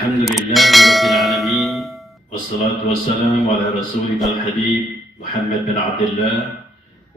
الحمد لله رب العالمين والصلاة والسلام على رسولنا الحبيب محمد بن عبد الله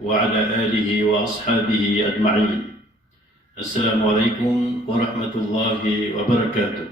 وعلى آله وأصحابه أجمعين. السلام عليكم ورحمة الله وبركاته.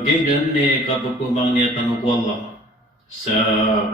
Gaydan ni kapagpumang niya tanong ko Allah sa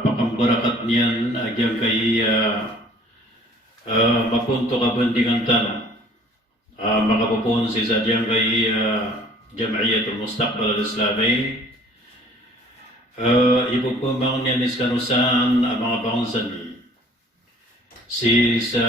pakambarakat niyan agyang kay mapunto kabandingan tanong. Makapupun si sadyang kay Jam'iyatul Mustaqbal al-Islami. Ipupumang niya ni kanusan ang mga bangsan ni si sa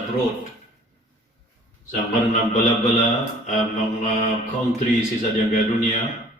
abroad. Sa ng bala-bala mga country si sadyang kay dunia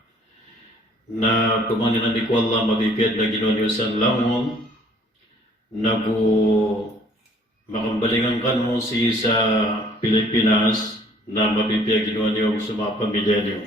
na kumanin ni ko Allah mabipiyad na ginoniusan lamon na po makambalingan ka no si sa Pilipinas na mabibiyag ginawa niyo sa mga pamilya niyo.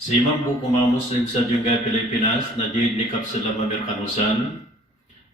Si Imam po kumamuslim sa yung Pilipinas na di nikap sila mamerkanusan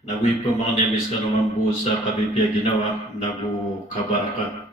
na buhay po mga nemis ka naman po sa kabibiyag ginawa na po kabarakat.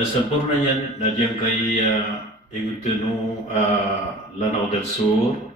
Sampurna yan na diyan kay Ingutino Lanao del Sur,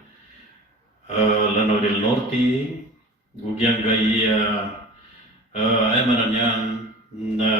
Lanao del Norte, gugyang kay ay manan yan na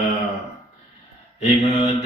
ingad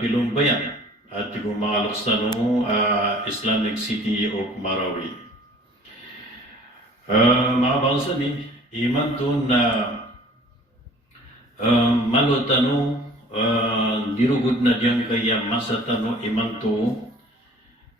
Pilumbayan at yung mga Luxtano Islamic City of Marawi. Mga bangsa ni iman to na malutano dirugod na diyan kaya masatano iman to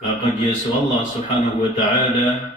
kakagyaso Allah subhanahu wa ta'ala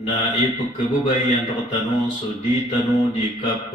na ipagkabubayan na tanong so di tanong di kap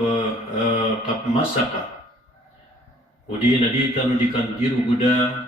masaka o di na di tanong di kandiru guda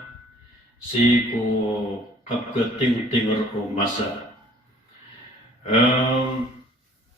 si ko kap kating-tingar ko masa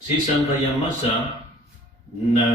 si isang kaya masa na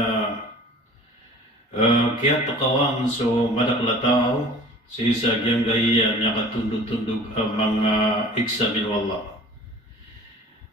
kaya takawang so madaklataw si isa gyang gaya niya katundog-tundog ang mga iksamin wallah.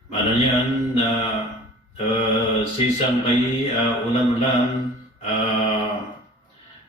Mana yan na sisang kay ulan-ulan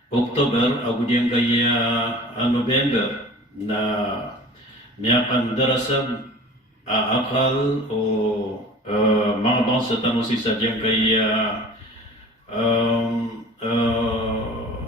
October ako diyan kay November na miyakan darasab akal o mga bangsa tanong sisa diyan kay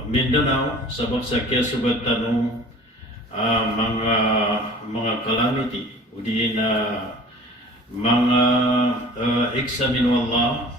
Mindanao sabab sa kaya subat tanong mga calamity o di na mga eksamin wallah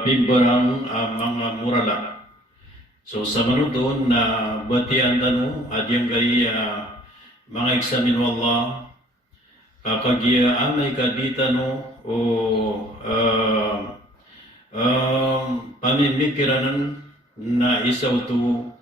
bimbarang mga murala. So sa manudon na batian tanu adyang kay mga eksamin wallah kakagya amay kadita no o pamimikiranan na isaw to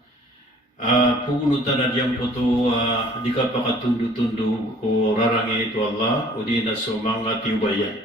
pugulutan na diyan po ito di ka pakatundo-tundo o rarangi ito Allah o di na so mga tiwayan.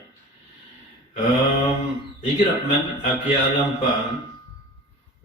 Igirap man kaya alam pa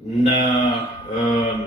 na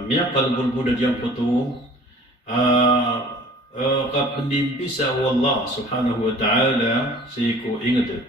miyak kalbulbo na diyan po ito kapandimpi sa Allah subhanahu wa ta'ala si ko ingat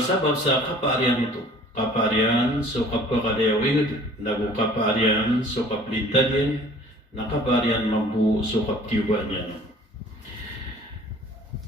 sabab sa kaparian ito. Kaparian so kapakadewing nagu kaparian so kaplintadin na kaparian mambu so kaptiwa niya.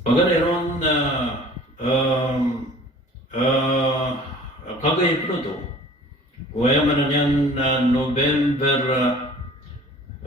Pagkairon na kagay po ito kaya man yan na November 4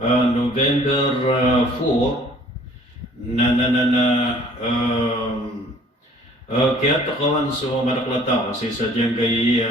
kaya takawan so maraklataw si sadyang kay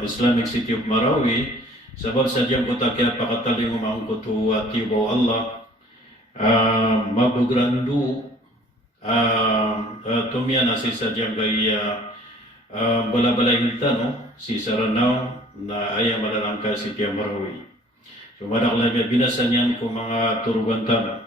Islamic City of Marawi sabab sadyang ko kaya pakataling umangko to tibaw Allah mabugrandu tumya na si sadyang kay balabalay no si Saranaw na ayam malalangka si Tia Marawi. So madaklay binasan yan ko mga turugan tanong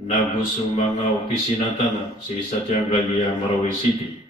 na gusto mga opisina tanong si sadyang kay Marawi City.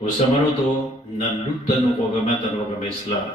O sa manuto, nandutan ko agamatan o agama Islam.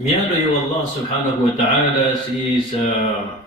Miyano yung Allah subhanahu wa ta'ala si sa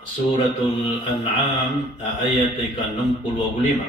Suratul An'am ayat ika-65.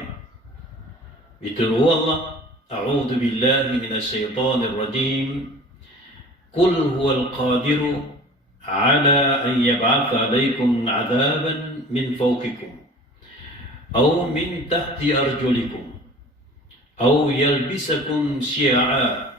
Itulu Allah, A'udhu billahi minasyaitanir rajim. قل هو القادر على أن يبعث عليكم عذابا من فوقكم أو من تحت أرجلكم أو يلبسكم شيعا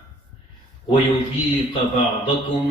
ويذيق بعضكم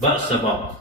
بأس بعض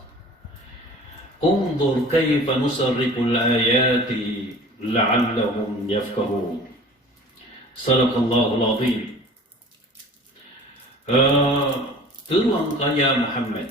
انظر كيف نصرف الآيات لعلهم يفقهون. صدق الله العظيم. Turuan kaya Muhammad.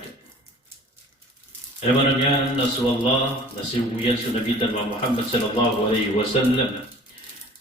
Emanan yan nasallallahu nasibuyan sunabitan wa Muhammad sallallahu alaihi wasallam.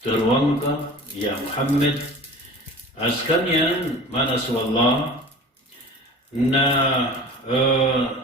Turuan ka ya Muhammad. Askan yan manasallallahu na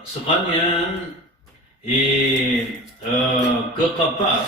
sekanyan kekapar.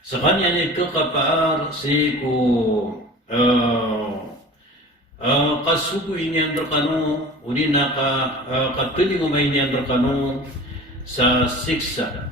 Sekanyan kekapar si ku kasugo inian berkanu unina katuling umay inian berkanu sa siksa.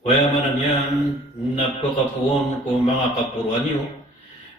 Kaya manan yan napakapuon ko mga kapuruan niyo,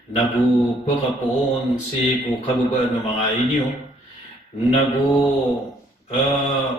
nagupakapuon si ko kababaan ng mga inyo,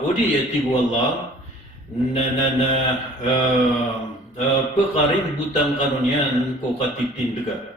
udi etigo Allah na pekarin butang kanunyan ko katitindaga.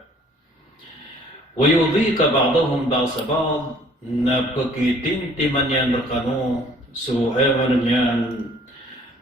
ويضيق بعضهم بعض بعض na pakitintiman yan berkanu so ewan yan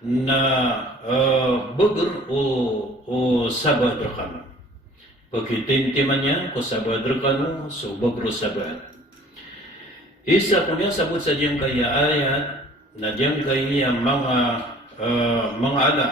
na beger o sabad berkanu pakitintiman yan ko sabad berkanu so beger o sabad. Isa kunya sabut sa diyang kaya ayat na diyang kaya mga ala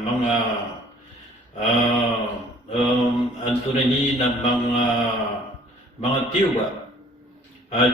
mga antunani na mga tiuba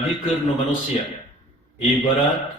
dikir no manusia ibarat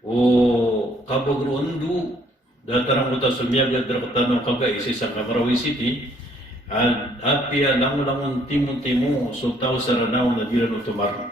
o kabagruundu datarang uta sumiaga drakatano kaga isi sa Kamarawi City apia langulangun timu so tau saranaw na diran utumar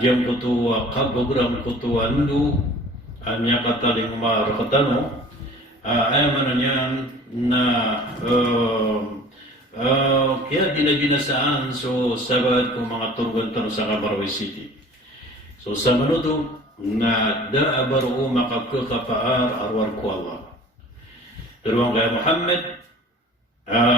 diam kutu kabagram kutu andu anya kataling marakatano ayaman na kaya dinasaan so sabat kung mga turban tanong sa Kamarawi City. So sa manudo na daabaro makakakapaar arwar ko Allah. Teruang kaya Muhammad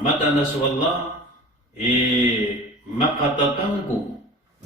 mata na sa Allah makatatangko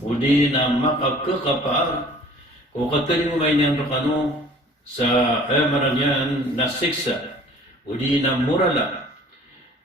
udi na makakakapaar kung kataling umay niyan rakano sa ayamaran yan na siksa udi na murala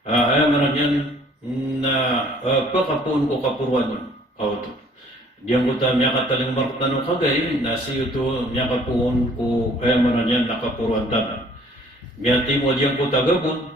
ayaman yan na pakapun ko kapuruan yun. Kauto. Diyan ko ta miya kataling markatano kagay na siyo to miya kapun ko ayaman yan nakapuruan tanan. Miya timo diyan ko tagabun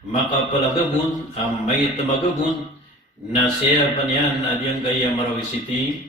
makapalagabun may tamagabun na siya pa niyan adiyang kaya Marawi City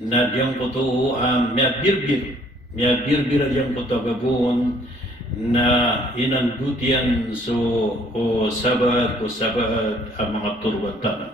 na diyan ko to miya birbir adiyang ko tagabun na inandutian so sabat ang mga turban tanah.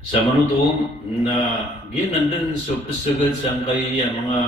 Sa manutom na ginandan so pesagad sang kay mga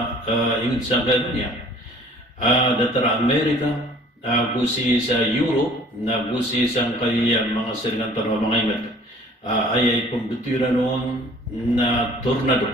ingid sang niya. Datara Amerika, gusi sa Europe, gusi sang kay mga siringan tanah mga ingat. Ayay pembutiran noon na tornado.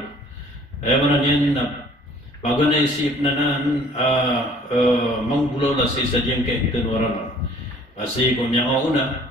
Ay manan na bago naisip na nan mangbulaw na si sadyang kaya itinuwaran. Kasi kung yung una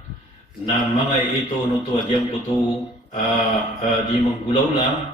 na mga ito nuto adyang kuto di manggulaw lang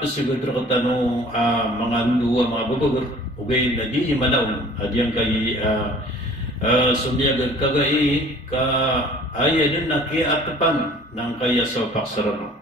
pasigod rakatano mga andu mga babagar ugay na di imanaw adyang kay sumiyagad kagay ka ay din nakiatapan ng kaya sa paksarano.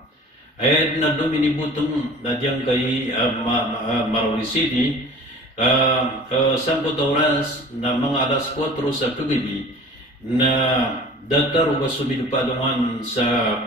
Ay na luminibutong na diyang kay Marawi City sangkot oras na mga alas 4 sa gabi na datar o suminupadungan sa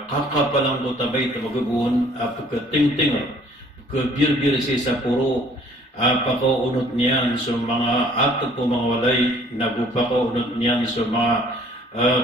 kakapalang ko tabay tamagabuon pagkating-tingar pagkabirbir sa puro pakaunot niyan sa mga ato po mga walay nagupakaunot niyan sa mga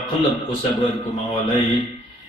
kalab ko sabad ko mga walay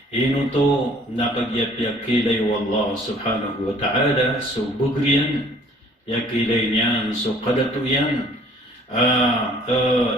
inuto nakagyap kilay wallah subhanahu wa ta'ala so bugriyan yakilay niyan so kadatuyan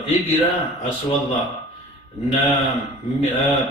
igira aswallah na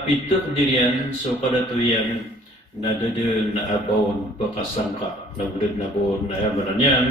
pituk diriyan so kadatuyan na dede na abawon pakasangka na gulid na bon na yamanan yan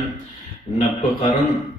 na pekaran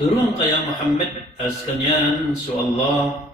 turun kaya Muhammad as kanyan so Allah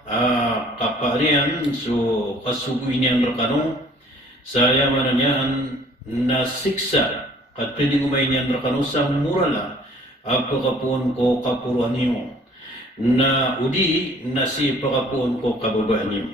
kaparian so kasubuin yang rekano saya mananyan na siksa kat pwede ngumain yang rekano sa murala apakapun ko kapuruan niyo na udi na si pakapun ko kababaan niyo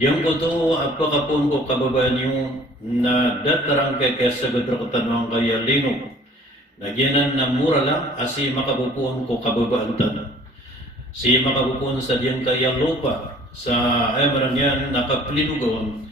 diyan ko to apakapun ko kababaan niyo na datarang kaya sagad rakatanwang kaya linog nagyanan na murala asi makabupuan ko kababaan tanah si makabupuan sa diyan kaya lupa sa ayamaran yan nakaplinugon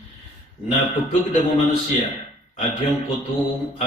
na pagkagda mo manusia at yung kutung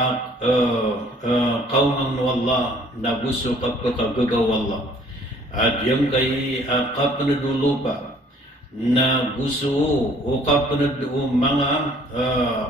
kaumang no Allah na gusto kapagagaw Allah at yung kay kapanad lupa na gusto o kapanad o mga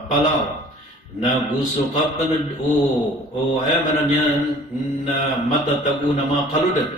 palaw na gusto kapanad o ayamaran yan na matatago na mga kaludan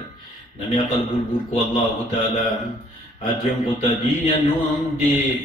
na may kalbulbul ko Allah Ta'ala at yung kutadinya noong di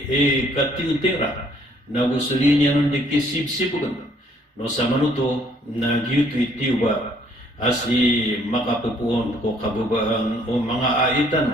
katingtira na gusto niya noong di kisip-sipugan no sa manuto na giyuto itiwa asi makapupuon ko kababaan o mga aitan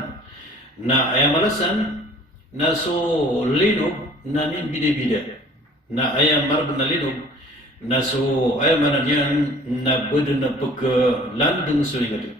na ayamalasan na so linog na ninbide-bide na ayam marab na linog na so ayamanan yan na bada na paglandang suligado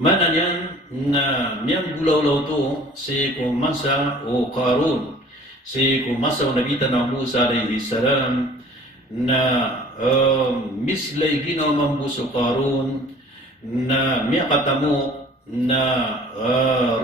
mana yan na miyang gulaw-law to si kumasa o Qarun si kumasa o nabita na Musa alayhi salam na mislay ginawang buso Qarun na miya katamo na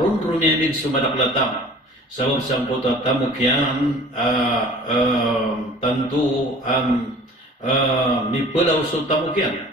run-rumimig sumadaklatang sabab sang kota tamok yan tanto mipulaw so tamok yan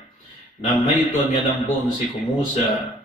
na may ito ang yanambon si Kumusa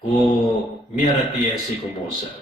ko miratiya si Kumusa.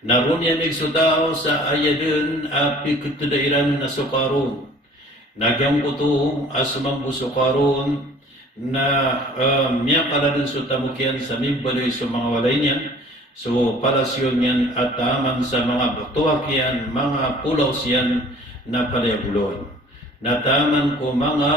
Naroon niya nagsudao sa ayadun api kutudairan na Qarun. Nagyang ko to asumang buso Qarun na miya kaladun so tamukyan sa mimbaloy sa mga walay niyan. So palasyon yan at taman sa mga batuak yan, mga pulaw siyan na palayabulon. Nataman ko mga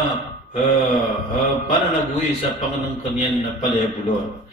pananaguhi sa panganang kanyan na palayabulon.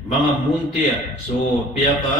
Mga muntia, so piyaka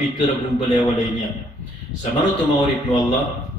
pitira gumbalewalay niya. Sa manuto maurip no Allah,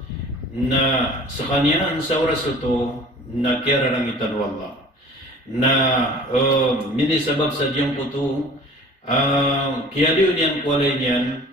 na sa kanya sa oras ito, na kera ng itan Allah. Na minisabab sa diyang puto, kiyaliw niyan kuwalay niyan,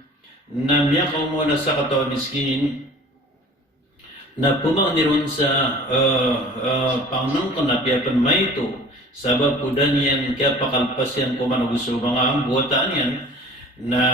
na miyakaw mo na sa katawan miskin, na pumangniron sa pangnang kanapiapan may ito, sabab po dan yan, kaya pakalpas yan kung managusto mga buwataan yan, na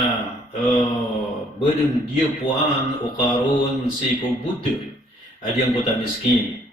bedeng dia puan o Qarun si kubutir, adiyang kota miskin.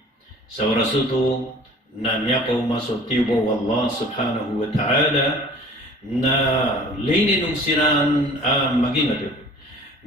Sa oras ito, na niya ko masutibo Allah subhanahu wa ta'ala, na lini nung siraan maging ito,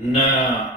na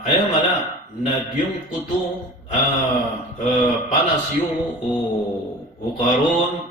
ayamala, na diyong kuto palasyo o Qarun,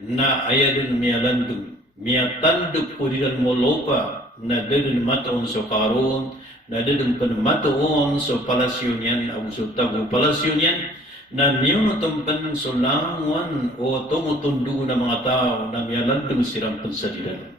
na ayadun miyalandun miyatanduk ko dilan mo lopa na dadun mataon sa Qarun na dadun panmataon sa palasyon yan o sa tago palasyon yan na niyon natampan sa langan o tumutundo ng mga tao na miyalandun silang pansalilan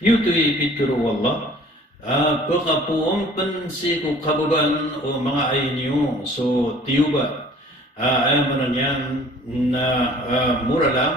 yuto ipituro Allah pagkapuong pansi ko kababan o mga ayinyo so tiyuba ayaman yan na mura lang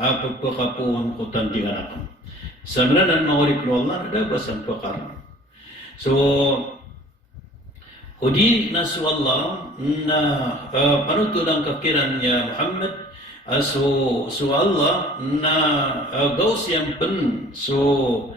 pagpakapuan ko tandingan ako. Sa mananan maurip no Allah, nadabas ang pakaran. So, hudi na su Allah na panuto ng kakiran niya Muhammad, so Allah na gaus yang pen, so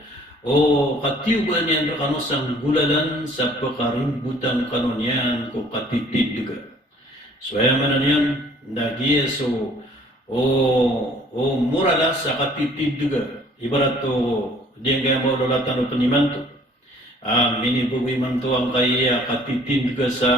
katiuban niyan kanosang gulalan sa pakarimbutan kanonyan ko katitid juga. So, ayaman yan, nagiya so, murala sa katitid juga. Ibarat to, diyan kaya mo lolatan o panimanto. Minibuwi man to ang kaya katitid juga sa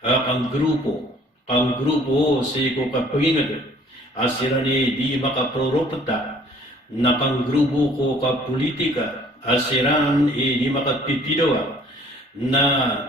kang grupo. Kang grupo si ko kapangingad. Asira ni di makaproropata. Na kang grupo ko ka politika. Asiran di makatitidawa. na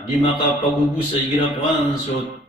di makapagubos sa ginakuan so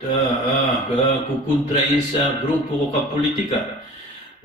kukontrain sa grupo ka politika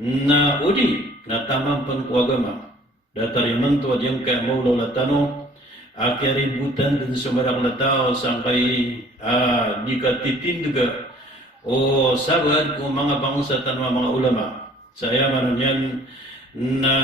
na udi na tamang pankuagama datari man to adiyang kay maulo latano akiributan din sumarak na tao sangkay di ka titindiga o sabad kung mga bangsa tanwa mga ulama sa ayaman yan na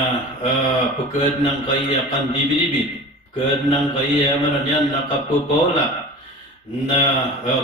pagkad ng kayakan dibidibid pagkad ng kayaman yan nakapupola na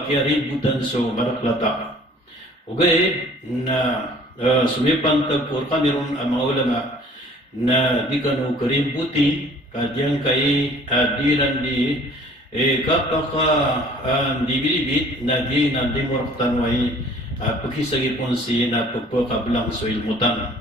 kiributan sumarak lata okay na sumipan tagpur kami ron ang mga ulama na di ka no karimbuti kadyang kay adiran di kapaka di bilibit na di na di morak tanway pagkisagipon si na pagpakablang so ilmutan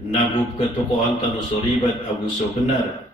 nagub katukoan tano so ribat abuso benar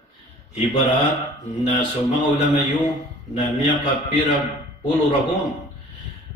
ibarat na so mga ulama yung na miya kapira pulo ragon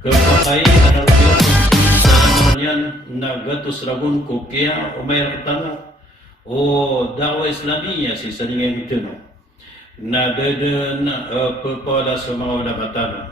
kapakay anarapiyot sa naman yan na gatos ragon ko kaya umayrak tanong o dawa Islamiyah si saringan itu na dadan pepala sa mga ulama tanong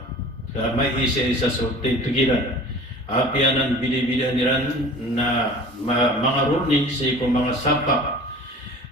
may isa-isa sa tintugiran apianan bili-bili niran na mga ruling sa ikong mga sapak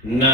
na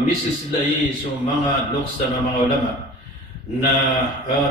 misisilay sa mga loksa ng mga ulama na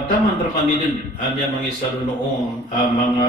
taman ra kami din amya mga isalunoong mga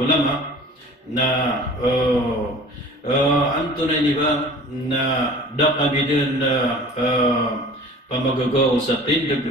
ulama na antunay niba na kami din pamagagaw sa tindag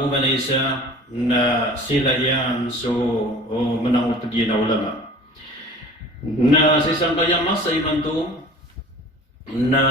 uman na isa na sila yan so manangutugin na ulama na sa isang kaya masa iman to na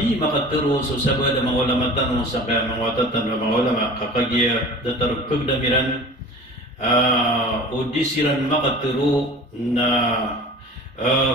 di makaturo so sabay ng mga ulama tanong sa kaya mga watatan ng mga ulama kakagya datarog pagdamiran o di siran makaturo na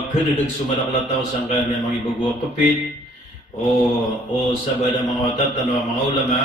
kanadag sumadaklat sa kaya mga ibagwa kapit o sabay ng mga watatan ng mga ulama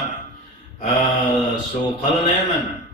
so kalalayaman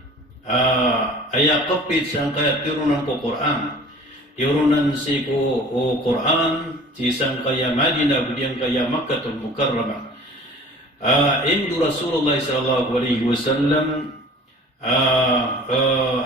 aya kapit sa kaya tirunan ko Quran tirunan si ko o Quran si sang kaya Madinah budiyang kaya Makkatul Mukarramah indu Rasulullah sallallahu alaihi wasallam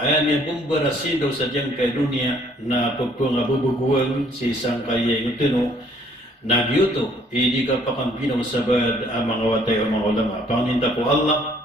ayan yung bumbarasin daw sa diyang kay dunia na pagpangabubuguan si sang kaya yung tino nagyuto hindi ka pakampinaw sabad ang mga watay o mga ulama panginta po Allah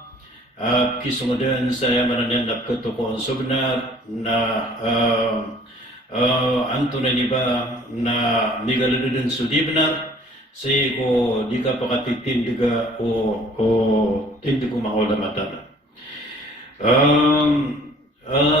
kisungudan sa yaman niyan napkatukoan subnar na anto na niba na nigaludun sudi benar say ko di ka pakatitindiga o tindigo mga ulama tanah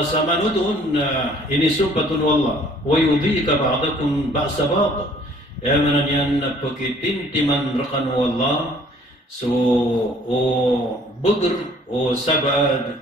sa manudun inisupatun Allah wa yudhika ba'dakum ba'sa ba'd yaman niyan napkitintiman rakan Allah so o bugur o sabad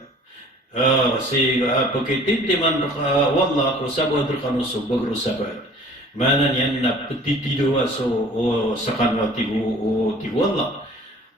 si pagkitintiman wallah ko sabad rakan so bugur sabad mana niyan na petitido so o sakanwa tigo Allah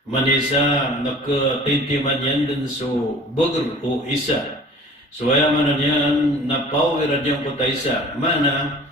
manisa nakatintiman yan din so bugur o isa so yaman niyan na power diyan ko ta isa mana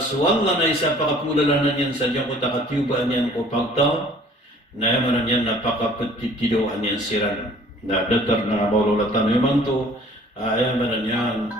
so Allah na isa pakapulalanan yan sa diyang kutakatiyuban yan ko pagtaw na yaman yan napakapatitidoan yan siran na datar na maululatan yaman to yaman yan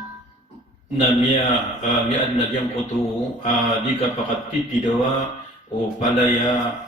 na miad na diyang kutu di ka pakatitidoa o palaya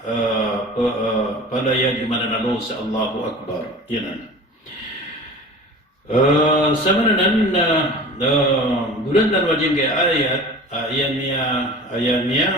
di mananalo sa Allahu Akbar yanan sa mananan na bulan dan wajing kay ayat ayan niya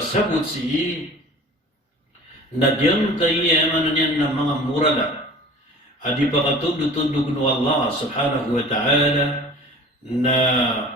sabut si na diyang kayaman niyan ng mga murala adi pa katundog-tundog no Allah subhanahu wa ta'ala na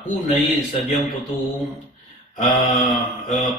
punay sa diyang putong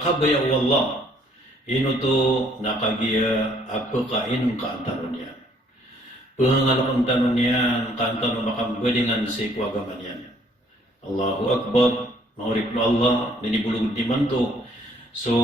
kabayaw Allah ino to nakagiya apakain kaantano niya pangalakang tanong niya kaantano makambalingan sa ikuagaman niya Allahu Akbar, mangurip na Allah, ninibulog di manto. So,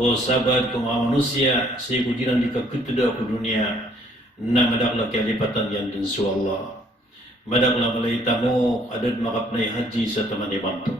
o sabad kung mga manusia, sa ikudinan di kagkituda ko dunia, na madakla kialipatan yan din sa Allah. Madakla malayita mo, adad makapnay haji sa taman ni manto.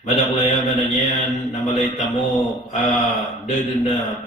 Madakla yaman na niyan, na malay tamo di na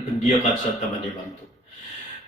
pendiakat sa tamanibanto.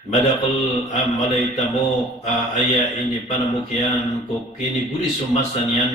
Madakal malay tamo aya ini panamukian ko kini guri sumasan yan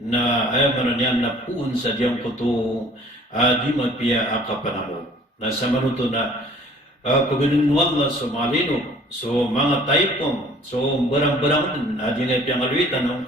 na ayaman yan na puun sa diyang kuto di mapia akapanamo. Na sa manuto na pagandun wala so malino so mga taipong so barang-barang adi nga piyang aluitan ng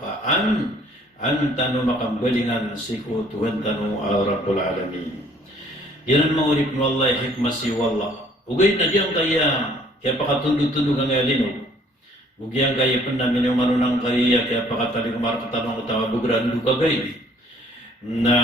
an tanong makambalingan siku Tuhan tanong Rabbul Alamin. Yan ang mga urip mo Allah hikmah si wala. Ugay na diyang kaya pakatundog-tundog ang alino. Ugyang kaya pa namin yung manunang kaya pakataling marakatanong ko tawa bugrando kagay. Na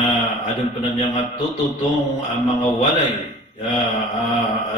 adon pa namin ang tututong ang mga walay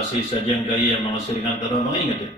sa diyang kaya mga siringan tanong mga ingat.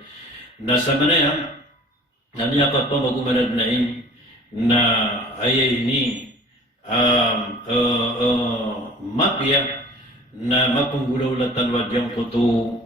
Nasa manaya, naniyakap pa magumanad na na ayay ni mapya na mapunggulaw latanwad yung kuto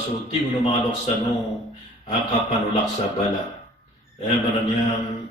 so tigo ng mga loksano kapanulak sa bala. Maran niyang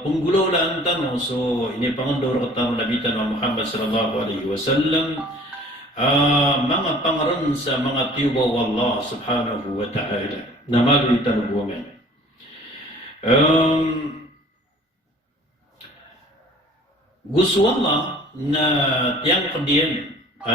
punggulaw lang tanong so ini pangandor katang nabitan ng Muhammad sallallahu alaihi wasallam mga pangaran sa mga tiwa Allah subhanahu wa ta'ala na malulitan ng buwaman. Gusto Allah na tiyang kandiyan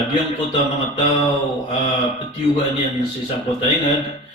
diyang kota mga tao patiwaan yan sa isang kotaingad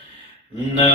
na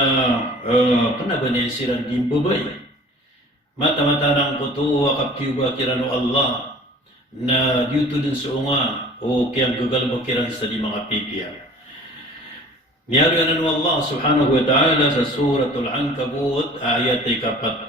panabanin silang gimbubay. Mata-mata ng koto kaptiwa kirano Allah na dito din sa unga o kiyang gagal mo kirang sa di mga pipiya. Niyariyanan mo Allah subhanahu wa ta'ala sa suratul Ankabut ayat 40.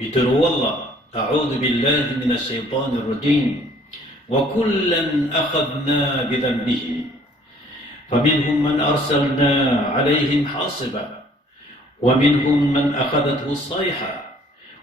Bitiru Allah, a'udhu billahi minas shaytanir rajim, wa kullan akhadna bidhanbihi. فمنهم من أرسلنا عليهم حاصبا ومنهم من أخذته الصيحة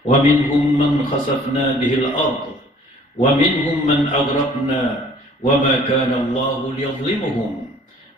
ومنهم من خسفنا به الأرض ومنهم من أغرقنا وما كان الله ليظلمهم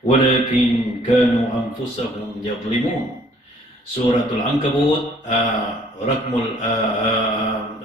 ولكن كانوا أنفسهم يظلمون. سورة العنكبوت رقم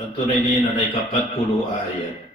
التنين نيكا 40 آيات.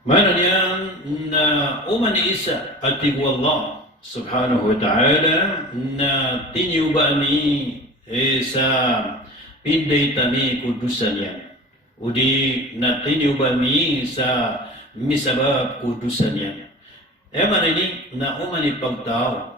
Mana niyan na umani isa at Allah subhanahu wa ta'ala na tinyuba ni sa pinday tami kudusan yan. Udi na tinyuba ni sa misabab kudusan yan. Mana ini na umani pagtao.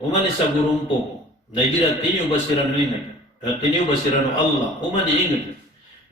Umani sa gurumpo. Na igira tinyuba sirano ingat. Tinyuba sirano Allah. Umani ingat.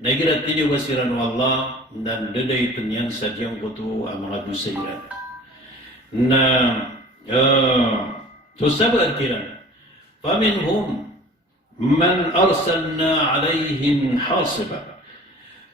Nagira tinyo basiran Allah dan daday tunyan sa diyang kuto ang mga dusayran. Na so sabar kiran, faminhum man arsalna alayhim hasiba.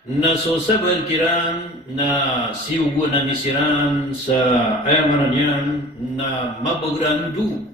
Na so sabar kiran na siugo na misiran sa ayamanan yan na mabagrandu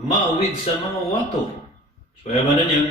maawid sa mga wato. So ayamanan yan,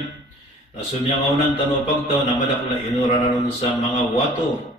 nasumyang aunan tanong pagtaw na madakula inuranan sa mga wato.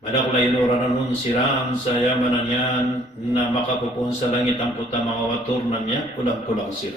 Madakula inuranan siran sa yamanan yan na makapupun sa langit ang puta mga wator na niya, kulang-kulang sila.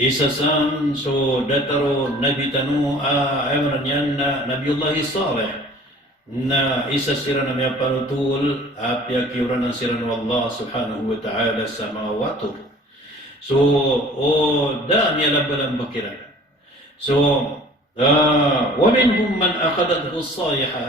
Isasam, so dataro nabi tanu ayamanan yan na Nabiullahi Saleh na isa sira na may panutul apyakiuran ng sira ng Allah subhanahu wa ta'ala sa mga wator. So, da niya labalang bakiran. So, وَمِنْهُمْ مَنْ أَخَذَتْهُ الصَّيْحَةُ.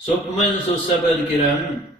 So, man so sabal kiran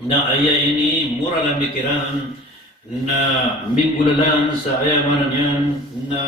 na aya ini mura lang kiran na minggulalan sa ayamanan yan na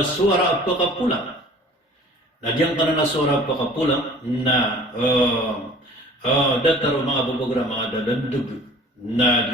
suara pagkapulang. Nagyang ka na suara pagkapulang na dataro mga babagra mga dadandug na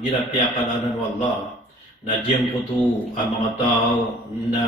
ginapiyakalanan ng Allah na diyang kuto ang mga tao na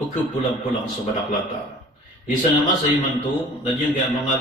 pagkupulang-pulang sa madaklata. Isa naman sa iman to, na diyang kaya mga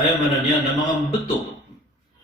ayamanan niya na mga beto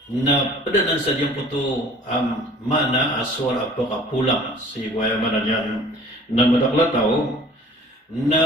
na padanan sa diyang kuto ang mana aswar at pagkapulang si ayamanan niya na madaklata na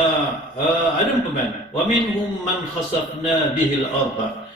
anong paman, wa minhum man khasafna bihil arda.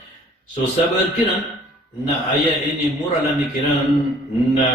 So sabar kiran na aya ini mura lamikiran na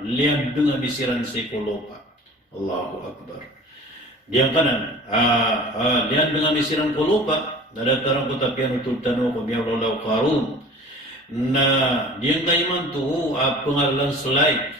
liang dunga misiran si kolopa. Allahu Akbar. Diang kanan, liang dunga misiran kolopa, nadatarang ko tapian utol tano ko miyaw law karun, na diang kaiman to pengalan slide,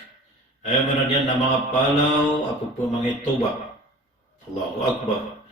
ay mana diyan na mga palaw, apo po mga tubak. Allahu Akbar.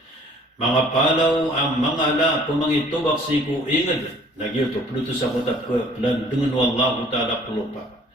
Mga palaw ang mga ala po mga tubak si ko ingad. Nagyo to pluto sa kota plan dengan wallahu taala kolopa.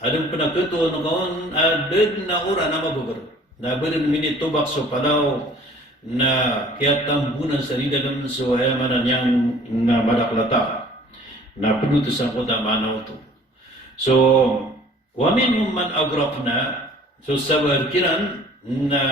Adang penakito no kaon aded na ora na mabugar. Na beren mini tubak so palaw na kaya tambunan sa dalam so ayamanan yang na madaklata. Na pluto sa kota manaw to. So wa minhum man agraqna so sabar kiran na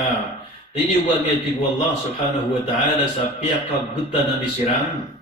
iniwagati wallah subhanahu wa ta'ala sa piyakagutan na misirang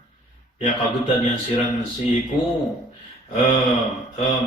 ya kagutan yang siran si ku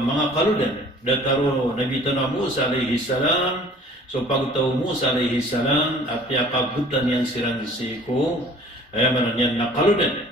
mga kaludan dataro Nabi Tanah Musa alaihi salam so pagtaw Musa alaihi salam at ya kagutan yang siran si ku mananyan na kaludan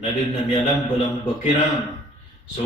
na din na mialam balang bakiran so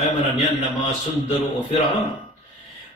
mananyan na mga sundaro o Fir'aun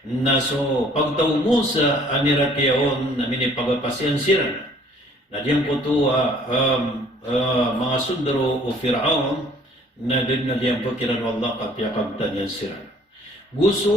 na so pagtaw Musa aniratiyaon na mini pagpasiyan siran. Na diyan po ito mga sundaro o Fir'aun na din na diyan po kiran wallah kapiyakagtan yan sira. Gusto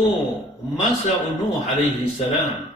masa uno alaihi salam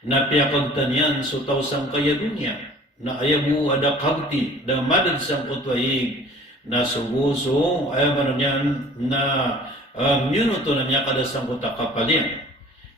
na piyakagtan yan so tausang kaya dunya na ayabu ada kagti na madad sang kutwaig na suguso ayaman yan na minuto na niya kada sang kutakapalian.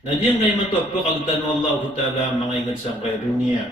Na diyan ngayon ito piyakagtan wallahu ta'ala mga ingat sang kaya dunya.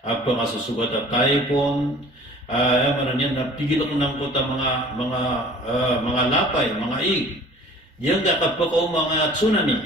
Apa kasusugat at tayo po, yan, napigil ako ng kota mga lapay, mga ig. Yan kapag ko mga tsunami,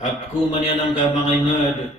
at kumanya ng mga ingad,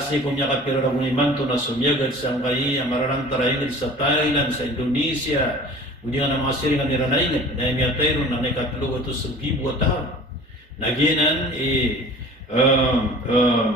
si kumya kapira mo ni Manto na sumyagad sa kaya, mararang tarayangad sa Thailand, sa Indonesia, hindi nga na mga siringan niranayin, na imiyatay ron na nakatulog ito sa bibo at tao. Naginan,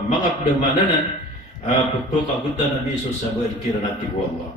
mga pagdamananan, pagkagutan na miso sa berkira natin ko Allah.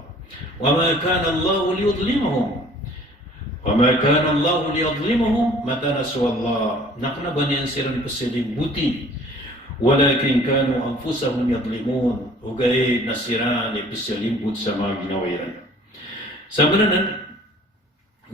وَمَا كَانَ اللَّهُ لِيُظْلِمَهُمْ وَمَا كَانَ اللَّهُ لِيُظْلِمَهُمْ مَتَى نَسُوَ اللَّهُ nakna niyan silang pasiling buti walakin kanu anfusahum yadlimun ugay nasiran ipisialimbut sa mga ginawiran. Sabanan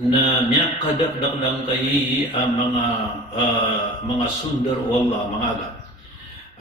na miyakadak-dak lang kay ang mga sundar o Allah, mga alam.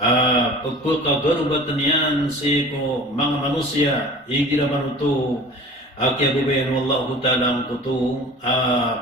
Pagkakagarbatan yan si ko mga manusia ikira manuto kaya bubayan wallahu ta'ala ang kuto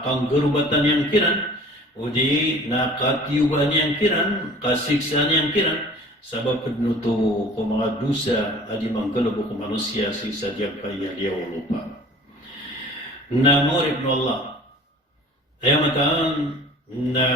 kang garbatan yang kiran o di nakatiyuban yang kiran kasiksaan yang kiran sabab penuto ko mga dusa adi manggalabo ko manusia si sadyang kaya liyaw lupa na morib no Allah ay mataan na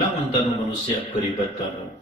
langan tanong manusia karibatan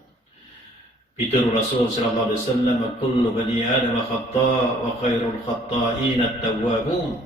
Pitur Rasul sallallahu alaihi wasallam kullu bani Adam khata' wa khairul khata'in at-tawwabun.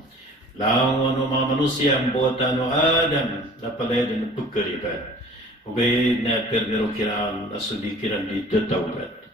Lawan mga manusia ang buatan Adam napalay din pagkaribat. Ugay na permero kiran asudi kiran di tatawbat.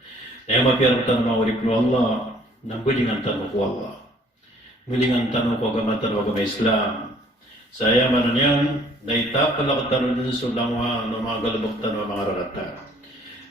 Na mapiyarap tanong mga ko Allah nang bulingan tanong ko Allah. Bulingan tanong ko agamatan o agama Islam. Saya mananyang naitapal ako tanong din sa langwa ng mga galabok tanong mga rarata.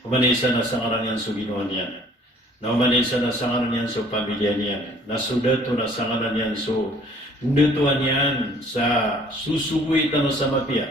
Umanisa na sa ngaran yan sa ginawa niyan. Na umanisa na sa ngaran yan sa pamilya niyan. Na sudato na sa ngaran yan sa nutuan yan sa susubuy tano sa mapia.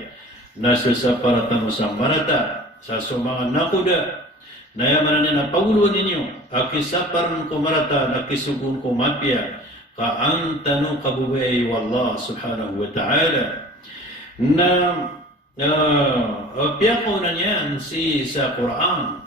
Na sa para tano sa marata. Sa mga nakuda. Na yaman na napaguluan ninyo. Akisaparan ko marata. Nakisugun ko mapia. Kaan tano kabubay wallah subhanahu wa ta'ala. Na piyakaw na niyan sa Quran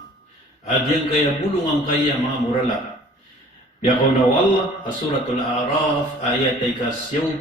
at yan kaya bulungan kaya mga murala piyakaw na Allah suratul A'raf ayat ay ka-96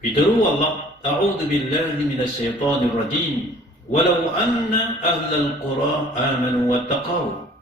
Pitaru Allah a'udhu billahi minas shaitanir rajim walau anna ahlal qura amanu wa taqaw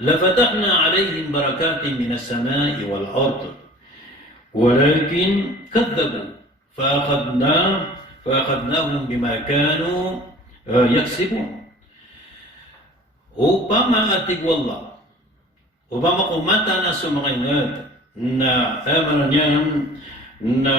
lafatahna alaihim barakatin minas samai wal ard walakin kadzabu فأخذناهم بما كانوا يكسبون. Upama atig wallah, upama kumata na sa mga ingad, na niyan na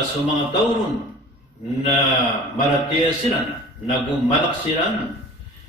sa mga tauron na maratiya sila, nagumalak sila,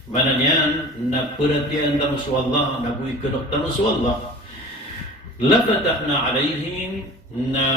mananyan na perhatian tanu su Allah, naguikulok tanu su Allah, lafatahna alaihim na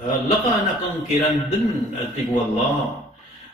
laka kang kiran din at Allah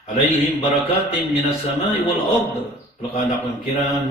alaihim barakatin minas samai wal ard, laka kang kiran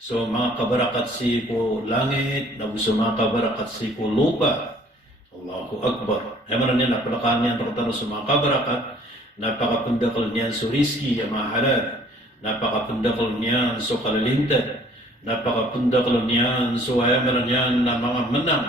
so mga kabarakat si ko langit, so mga kabarakat si ko lupa. Allahu Akbar. Ayaman niya napalakaan niya pagkatano sa mga kabarakat, napakapundakal niya sa riski ang mga halal, napakapundakal niya sa kalalintad, napakapundakal niya sa ayaman niya na mga menang,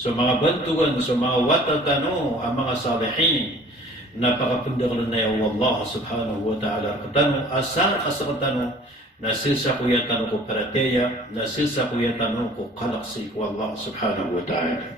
sa mga bantuan, sa mga watatano, ang mga salihin, napakapundakal na yung Allah subhanahu wa ta'ala. Katano, asar kasakatano, nasisa ko yatano ko parateya, nasisa ko yatano ko kalaksi ko Allah subhanahu wa ta'ala.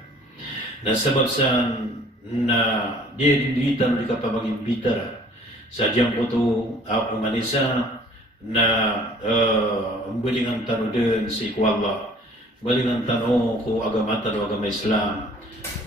Na sabab sa na dia dinditan di ka maging bitara sadyang ko to ako manisa na balingan tano din si ko Allah, balingan tano ko agama tano agama Islam,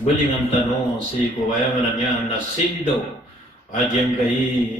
balingan tano si ko ayaman niya na sindo adyang kay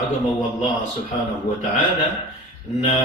agama Allah subhanahu wa ta'ala na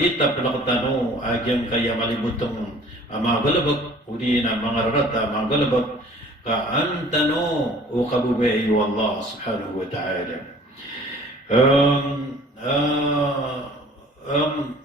itap lakatano adyang kaya malibutong mga galabag, uli na mga rarata, mga galabag, kaantano o kabubayi wa Allah subhanahu wa ta'ala.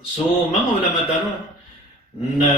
So, mga ulama tano na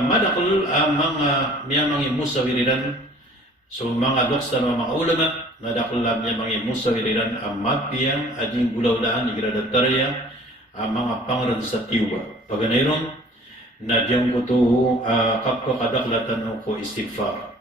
madakal ang mga miyamang musawiriran, so mga doktor mga ulama, nadakal ang miyamang musawiriran ang mapiyang ading gulaw-laan, igradatarya, ang mga pangalan sa tiwa. Paganayron, na diyang ko to kapakadaklatan ko istighfar.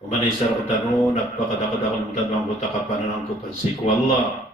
Umanay sa rakatano, napakadakadakan mo ko takapanan ko pansiku Allah.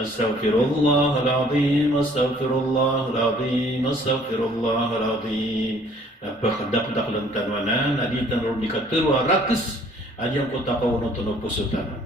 Astaghfirullah al-azim, astaghfirullah al-azim, astaghfirullah al-azim. Napakadakdakan tanwanan, aditan ron dikaturwa rakus, adyang ko takaw no tunog pusutan.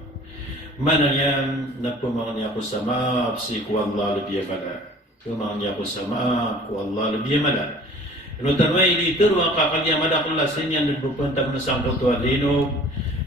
Mananyan, nagpumangan niya ko sa maaf, si ku Allah lebih mala. Pumangan niya ko sa maaf, ku Allah lebih mala. Ino tanway dito, ang kakanya madakulasin yan, nagpupuntang na sangkot to alinog,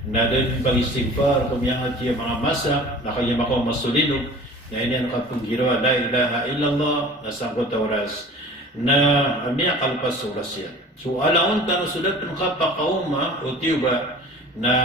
na din pag-istighfar, kumiyangat yung mga masa, na kanya makaw masulinog, na yan kapag girawa, la ilaha illallah, na sangkot oras, na miya kalpas oras yan. So, alaon tanong sulat ng kapakauma, o tiba, na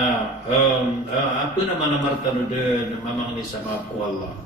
apa naman namartano din, mamangni sa mga po Allah.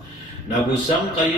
Nagusang kayo,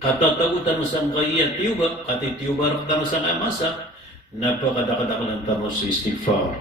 katatagutan mo sang kaya tiyuba, katitiyuba raktan mo sang amasa, napakadakadakalan tamo sa istighfar.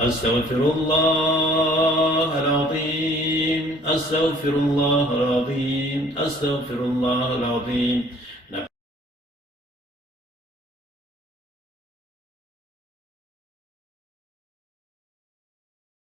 Astaghfirullah al-azim, astaghfirullah al-azim, astaghfirullah al-azim.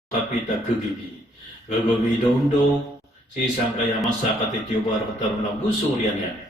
Kapita kebibi, gagobi dondo, si isang kaya masa katitiyubar katarong ng gusto riyan yan.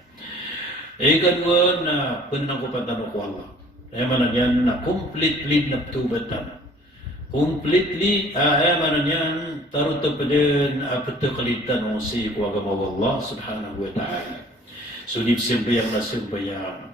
Kadua na punang ko patano ko Allah. Manan yan na completely naptubatan. Completely, manan yan tarot pa din patakalitan o si ko agama Allah subhanahu wa ta'ala. Sunib simbayang na simbayang.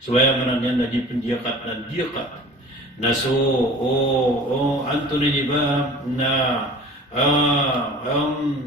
So manan yan na di pendiakat na diakat. Na so, Anthony di ba na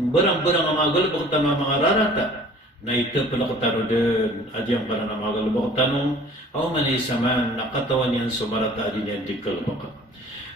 barang-barang ang mga galabang tanong mga rarata na ito pala ko taro din adyang para na mga galabang tanong man isaman nakatawan yan sumarata adin yan di kalabaka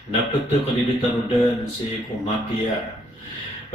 na pito kalilitan din si kumapia.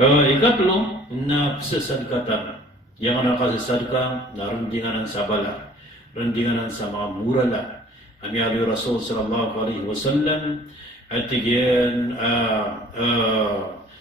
Ikatlo na sasadkatan yang nakasasadka na rundinganan sa bala, rundinganan sa mga murala. Ang yali Rasul sallallahu alaihi wasallam at tigyan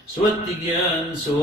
suwatigyan so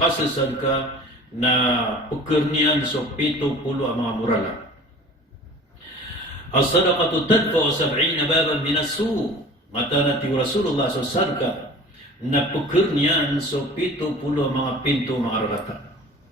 kasasad ka na pagkarnian so 70 ang mga murala. As-sadaqatu tadfa'u 70 baban min as-su'. Mata nati Rasulullah sallallahu na pagkarnian so 70 mga pinto mga rarata.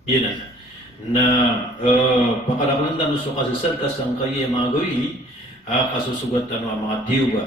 Yan na pakaraman so kasasad ka sang kaya mga gawi kasusugatan ang mga tiyuba.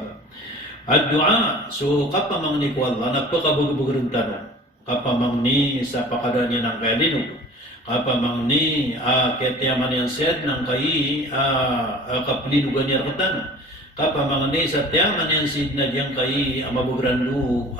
At dua, so kapamang ni ko Allah, napakabugbugurin tanong, kapamang ni sa pakada niya ng kalinog, kapamang ni ketiaman yang sed ng kai kaplinugan niya katan kapamang ni sa tiaman yang sid na diyang kai mabugrandu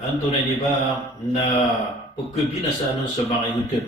anto na di ba na pagkabinasan sa mga yutin.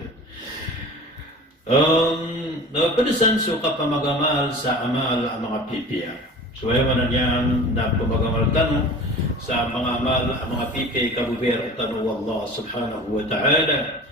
Padasan so kapamagamal sa amal ang mga pipiya. So ewan na niyan na pamagamal tanong sa mga amal ang mga pipiya kabuber at tanong Allah subhanahu wa ta'ala.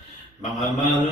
Mga amal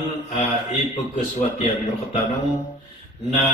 ipagkaswatian berkatanong na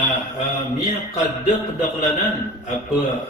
miya kadakdaklanan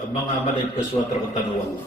mga amal ipagkaswat berkatanong Allah.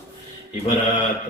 Ibarat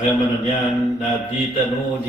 ayaw man yan na di tanong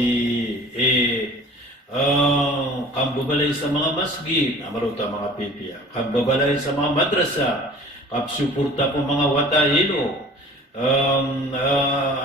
kambabalay sa mga masjid, amaruta mga pipiya, kambabalay sa mga madrasa, kapsuporta po mga watahilo,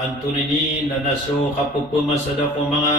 antunini na naso kapupumasada po mga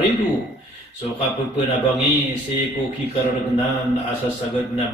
ridu, so kapupunabangi si kukikaragnan asasagad na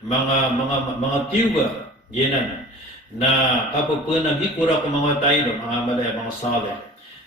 mga tiwa, yanan, na kapupunagikura po mga watahilo, mga malaya, mga saleh.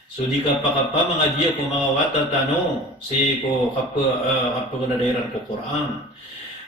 So di ka pa mga diya ko mga watatano si ko kapagunadaran ko Quran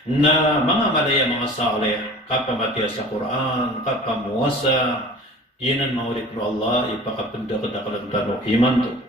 na mga malaya mga saleh kapamatiya sa Quran kapamuasa yanan maulit ko Allah ipakapundakadakalan tano iman to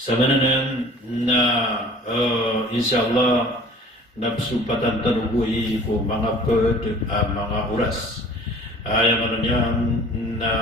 sa mananan na insyaallah nabsupatan tanubuhi ko mga mga oras ayaw man yan na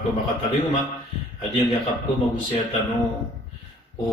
pumakataliuma at yung yakap ko magusya tanong o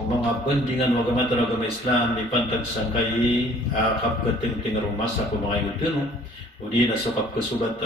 mga bandingan wagamat talaga Islam ipantag sangkay kapkating rumasa ko mga yutin o di na sa kapkasubat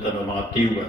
tanong mga tiwa.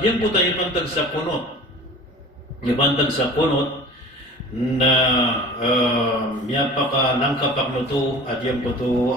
Diyan po tayo ipantag sa kunot. Ipantag sa kunot na miyapaka langkapak no to at yan po to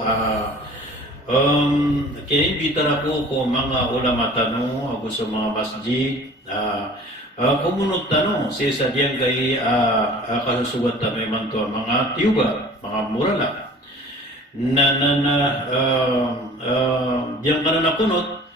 kaya imbitar ako ko mga ulama tanong ako sa mga masjid kumunot tanong sa diyan kay kasusugat tanong man to mga tiuba mga murala diyan ka na nakunot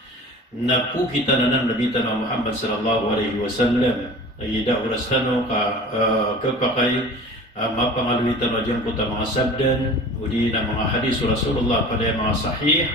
na po kita na ng nabita ng Muhammad sallallahu alaihi wasallam ay ida oras tanong kapakay mapangalulitan na dyan po mga sabdan uli na mga hadis Rasulullah pada mga sahih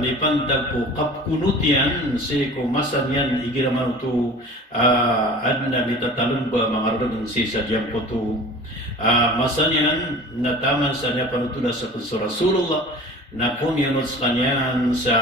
may pantag po kapkunutian si kumasan yan igiraman ito adna mitatalong ba mga rogan si sa dyan po ito masan yan na taman sa niya panutula sa Rasulullah na kumiyunod sa kanyan sa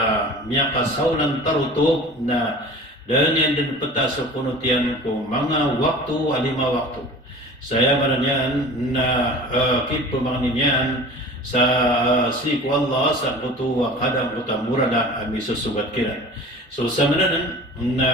miyakasaw ng tarutok na dahil yan din patasok kunutian ko mga waktu alima waktu saya mananyan na kipumangin yan sa siku Allah sa kutu wa kadang kutamura na ami susugat kira. So sa mananan na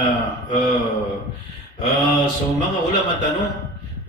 so mga ulama tanong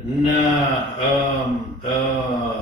na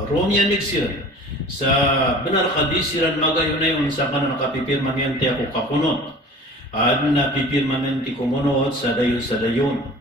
Romian nagsiran sa benar kadisiran magayon na yun sa kanan kapipirman yan ti ako kakunot. Na pipirman yan ti kumunot sa dayon.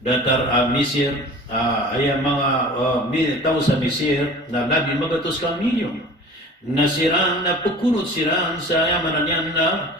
Datar Misir ay mga tao sa Misir na labi magatos kang milyon na siraan na pukunot siraan sa yamanan yan na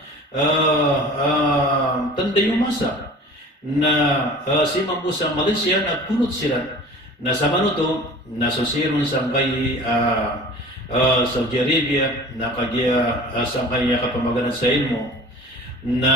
tanda yung masa na si Mambu sa Malaysia na kunot siraan na sa manuto na susiron sa kay Saudi Arabia na kagya sa kaya kapamaganan sa imo na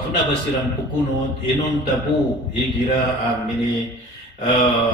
kunabasiran pukunot inon tabu igira amini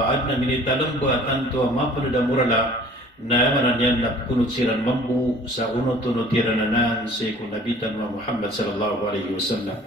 adna mini talamba tanto mapunuda murala na manan yan na pukunot siran mambu sa unot-unot tirananan si kunabitan wa Muhammad sallallahu alaihi wasallam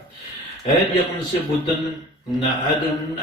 dia kung sebutan na adun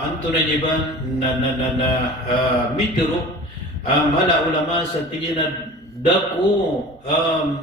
anto na iban na mitro mala ulama sa tingin dako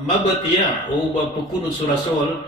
mabatiya o pukunot sa Rasul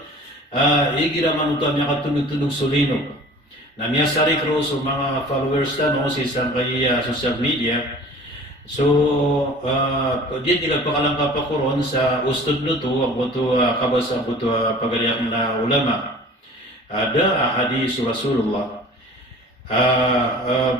igira manuta niya katunog-tunog sulino na miya sari cross o mga followers na no si isang kay social media so di nila pakalang kapakuron sa ustod no to ang buto kabasa buto pagaliak na ulama ada hadis Rasulullah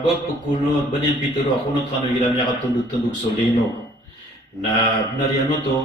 buat pukunot banin pituro akunot kanu igira niya katunog-tunog sulino na binariano to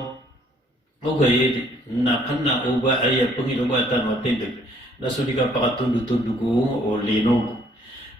Okay, na kana uba ay pangilubatan o tindig. Nasuli ka pakatundog-tundog o linog.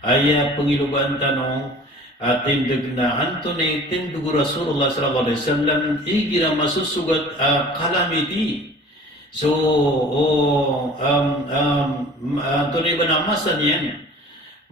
Ay pangilubatan tanong at tindig na Antony tindug Rasulullah sallallahu alaihi wasallam igira masusugat calamity. So, Antony ba na masan yan?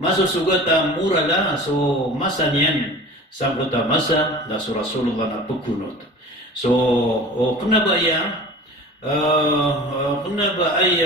Masusugat murala. So, masan yan? Sangkot masa na su Rasulullah na pagkunot. So, kena ba ay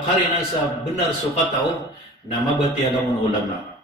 karina sa benar sukataw na mabati alamon ulama.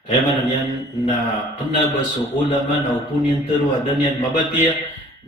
Kaya man yan na kena ba su ulama na upunin terwa dan yan mabati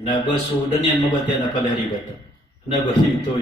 na basu dan yan mabati na palaribat. Kena ba ito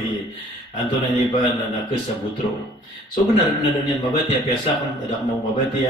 anto na iba na nakasabutro. So benar na dan yan mabati biasa kan ada mau mabati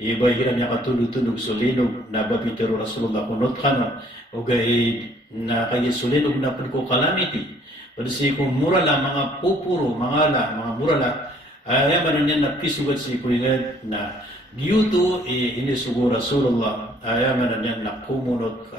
iba hiram niya katulog-tulog sulinog na babitero Rasulullah kunot kana o gay na kaya sulinog na ko calamity. Pwede kung murala mga pupuro, mga murala ay man niya na pisugat si kuingad na dito ini sugo Rasulullah ay man niya na kumunot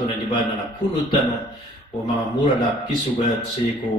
to na diba na nakunutan o mga murala pisugat si ko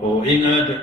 o ingad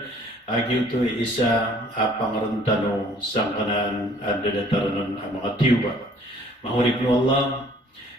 ito isa pangarantano sa kanan at dadataran ng mga tiwa. Mahurip no Allah,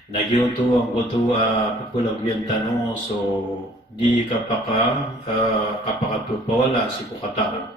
nagyoto ang goto pagkulagyan tano so di kapakatupawala si kukatao.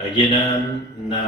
Aginan na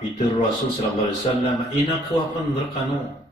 Peter Rasul sallallahu alaihi wasallam inakuha kan rakano.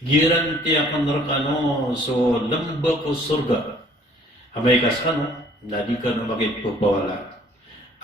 Giran ti akan rakano so lamba ko surga. Hamay kaskano na di ka no magigpupawala.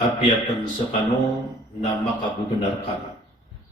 Apiatan sa kano na makabubenar ka.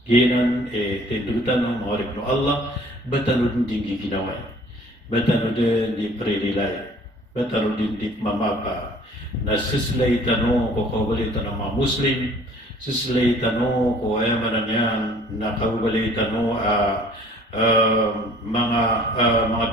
Ginan tindutan ng mawarip no Allah, batalod din giginaway. Batalod din di predilay. Batalod din di mamapa. Na sislay tano ko kabali ng mga Muslim, sislay tano ko ayamanan yan, na kabali tano mga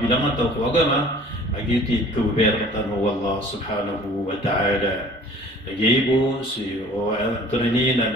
bilangan tao ko agama, agiti kuber tano Allah subhanahu wa ta'ala. Nag-iibo si Antonini na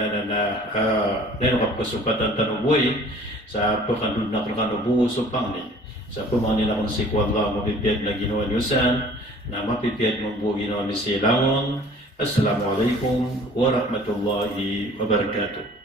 kapasukatan tanuboy sa pagkandun na kanubuo so pangni. Sa pumangin akong si Allah mapipiyad na ginawa niyusan na mapipiyad mong buo ginawa ni Silangon. Assalamualaikum warahmatullahi wabarakatuh.